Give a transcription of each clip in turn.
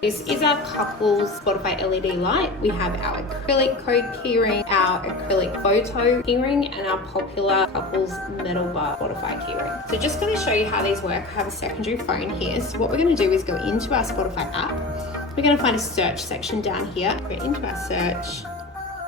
This is our couples Spotify LED light. We have our acrylic code keyring, our acrylic photo keyring, and our popular couples metal bar Spotify keyring. So just going to show you how these work. I have a secondary phone here. So what we're going to do is go into our Spotify app. We're going to find a search section down here. Go into our search,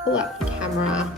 pull up the camera.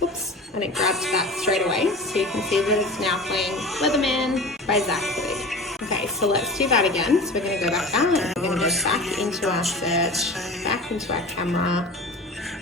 Oops, and it grabbed that straight away. So you can see that it's now playing Leatherman by Zach Hood. Okay, so let's do that again. So we're going to go back down and we're going to go back into our search, back into our camera,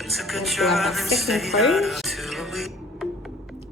and pull up our second code.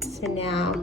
So now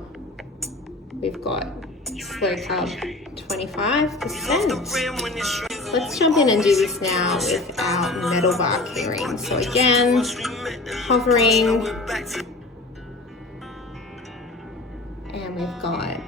we've got slow cub 25%. Let's jump in and do this now with our metal bar keyring. So again, hovering, and we've got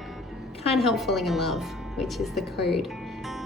Can't Help Falling in Love, which is the code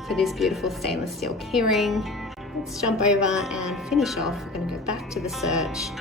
for this beautiful stainless steel keyring. Let's jump over and finish off. We're going to go back to the search,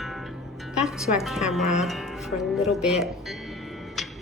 back to our camera for a little bit.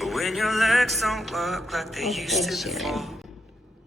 But when your legs don't work like they used to before.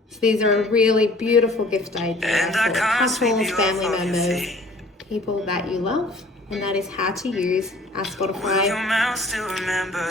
So these are a really beautiful gift idea for couples, family members, people that you love, and that is how to use our Spotify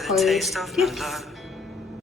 code gifts.